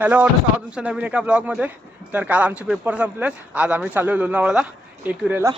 Hello स्वागत तुमचं नवीन एका ब्लॉगमध्ये. तर काल आमचे पेपर संपलेत, आज आम्ही चालू लोणावळ्याला एकविरेला.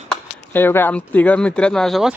हे बघा तिघं मित्र आहेत माझ्यासोबत.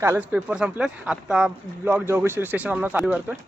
कालच पेपर संपलेत. आत्ता ब्लॉग जोगेश्वरी स्टेशन आम्हाला चालू करतो आहे.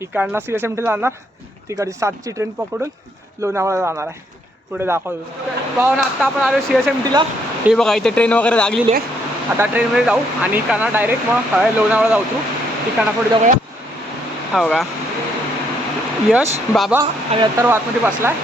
इकडनं CSMT जाणार, तिकडची 7ची ट्रेन पकडून लोणावळ्याला जाणार आहे. पुढे दाखवतो पाहून. आत्ता आपण आलो CSMTला. हे बघा इथे ट्रेन वगैरे लागलेली आहे. आता ट्रेनमध्ये जाऊ आणि इकडनं डायरेक्ट मग लोणावळा जाऊ. तू इकडनं पुढे जाऊया. हो का यश बाबा आणि अत्तर आतमध्ये बसलाय.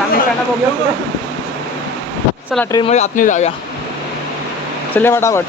आम्ही इकडनं बघूया पुढे. चला ट्रेनमध्ये आतमध्ये जाऊया. चले फटाफट.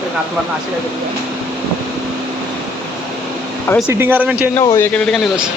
ट्रेन आतमध्ये अशी काय अरे सिटिंग अरेंजमेंट चेंज नको एका ठिकाणी बस.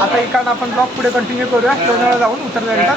आता इकडनं आपण ब्लॉग पुढे कंटिन्यू करूया. लोणावळा जाऊन उतरल्यानंतर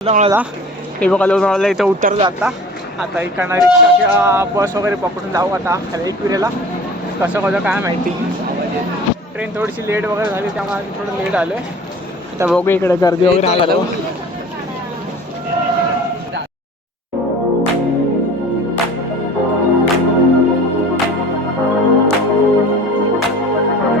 लोणावळ्याला हे बघा लोणावळ्याला इथं उतरलं. आता इकडनं रिक्षा किंवा बस वगैरे पकडून जाऊ. आता एकविरेला कसं काय माहिती. ट्रेन थोडीशी लेट वगैरे झाली त्यामुळे आम्ही थोडं लेट आलो आहे. आता बघू इकडे गर्दी वगैरे आहे.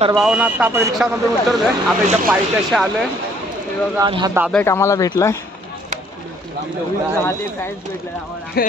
तर भावना आता आपण रिक्षामधून उतरलो आहे. आता इथं पायी असे आलो आहे बघा. आणि हा दादा एक आम्हाला भेटलाय.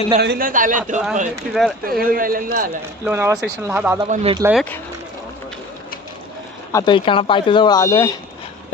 नवीनच आला लोणावळा स्टेशनला हा दादा पण भेटला एक. आता इकडनं पायथ्याजवळ आलो आहे.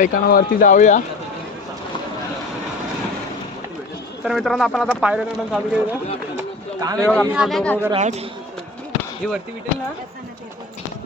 इकडनं वरती जाऊया. तर मित्रांनो आपण आता पायऱ्या चढून चालू केलं. आमचे लोक वगैरे आहेत. हे वरती भेटेल ना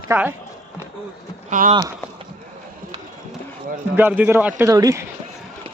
काय. हां गर्दी तर वाटते थोडी,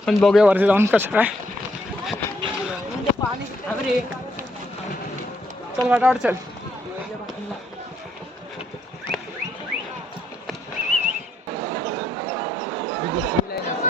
पण बघूया वरती जाऊन कसं काय. चल फटाफट चल.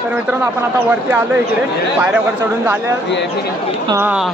तर मित्रांनो आपण आता वरती आलो इकडे. पायऱ्यावर चढून झाल्या. हां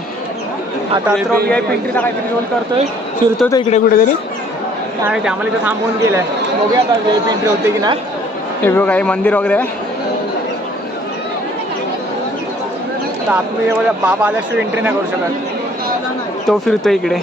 आता तर VIP एंट्रीला काहीतरी रोल करतोय, फिरतोय तो इकडे कुठेतरी. आणि आम्हाला इथं थांबवून गेलाय. बघूया आता VIP एंट्री होते की नाही. हे बघा हे मंदिर वगैरे आहे. आता आतमध्ये एवढ्या बाबा आल्याशिवाय एंट्री नाही करू शकत. तो फिरतो इकडे.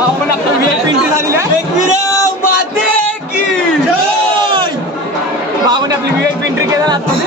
आपण आपली VIP एंट्री झालेली आहे. बाबाने आपली VIP एंट्री केला आतमध्ये.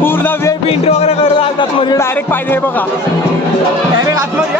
पूर्ण VIP एंट्री वगैरे करत आलं आतमध्ये. डायरेक्ट पाहिजे बघा. डायरेक्ट आतमध्ये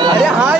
अरे हा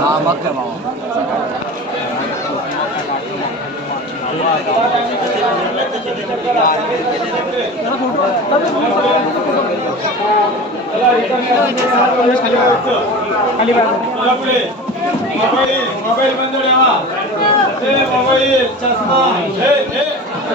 हा मग काय मामा खाली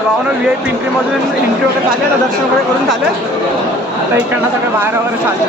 भावना व्ही आय पी एंट्रीमधून एंट्री वगैरे झाले ना, दर्शन वगैरे करून झाले. आता इकडनं सगळं बाहेर वगैरे चाललं.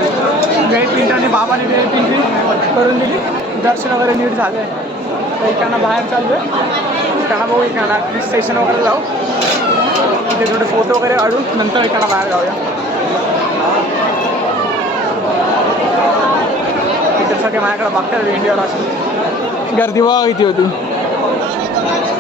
व्ही आय पी एंट्री आणि बाबाने व्ही आय पी एंट्री करून दिली, दर्शन वगैरे नीट झालं. तर इकडनं बाहेर चाललो आहे. इकडनं बघू, इकडनं स्टेशन वगैरे जाऊ, इथे थोडे फोटो वगैरे काढू, नंतर इकडनं बाहेर जाऊया. इथे सगळे माझ्याकडे बघतात इंडियावर अशी गर्दी बघा किती होती.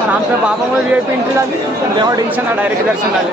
पण आमच्या बाबामुळे व्ही आय पी एंट्री झाली, तेव्हा टेन्शन डायरेक्ट दर्शन झाले.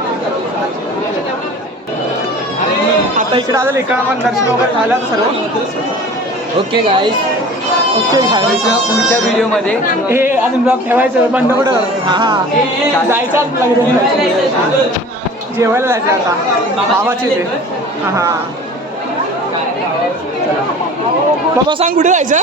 आता इकडे आलं, इकडं पण दर्शन वगैरे झालं सर्व. ओके गाईस, ओके भेटूया पुढच्या व्हिडिओमध्ये. हे अजून ब्लॉग ठेवायचं बंद कुठं. हां जायचं जेवायला जायचं आता बाबाचे ते. हां बाबा सांग कुठे जायचं.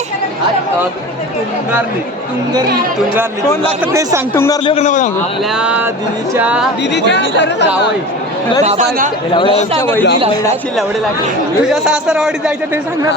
तुंगारली कोण लागतं तेच सांग. तुंगारली वगैरे नको सांगू. आपल्या दीदीच्या जावई लवडे लागले. तुझ्या सासरवाडीत जायचं ते सांग ना.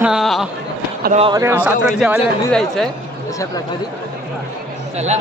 हां आता बाबा सासरवाडी जेवायला जायचंय अशा प्रकारे. चला,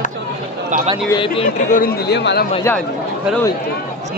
बाबांनी व्ही आय पी एंट्री करून दिली, मला मजा आली खरं बोलतो.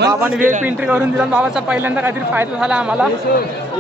बाबाने व्ही आय पी एंट्री करून दिला. बाबाचा पहिल्यांदा काहीतरी फायदा झाला आम्हाला.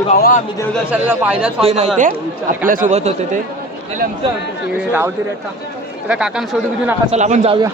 भावा आम्ही देवदर्शनाला फायदाच माहिती आपल्यासोबत होते ते राहू दे रे का, त्याला काकांना शोधू बिधू नका. चला आपण जाऊया.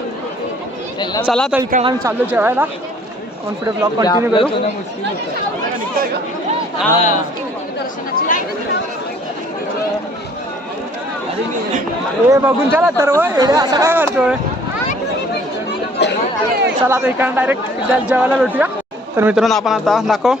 चला तर इकडं आम्ही चाललो जेवायला. आपण पुढे ब्लॉग कंटिन्यू करू. हे बघून चला तर असं काय करतोय. चला आता इकडं डायरेक्ट जेवायला भेटूया. तर मित्रांनो आपण आता दाखव,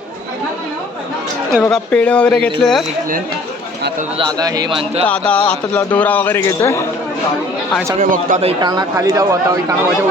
हे बघा पेढे वगैरे घेतले आहेत. आता तुझा दादा हे मानतो, दादा हातातला दोरा वगैरे घेतोय आणि सगळे बघतो. आता इकडनं खाली जाऊ. आता इकडनं माझ्या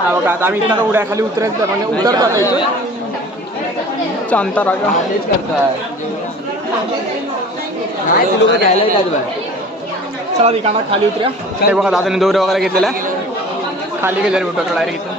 हा बघा, आता आम्ही इकडनं उड्या खाली उतरायचं म्हणजे उतरतो आता इथे अंतर. चला इकडनं खाली उतरूया. हे बघा दादाने दोरे वगैरे घेतलेला आहे. खाली गेल्यावर भेटतो डायरेक्ट इथून.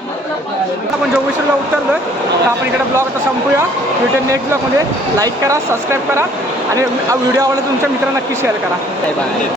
आपण जोगेश्वरला उतरलोय. तर आपण इकडे ब्लॉग आता संपूया. भेटून नेक्स्ट ब्लॉगमध्ये. लाईक करा, सबस्क्राईब करा आणि हा व्हिडिओ आवडला तुमच्या मित्रांना नक्की शेअर करा.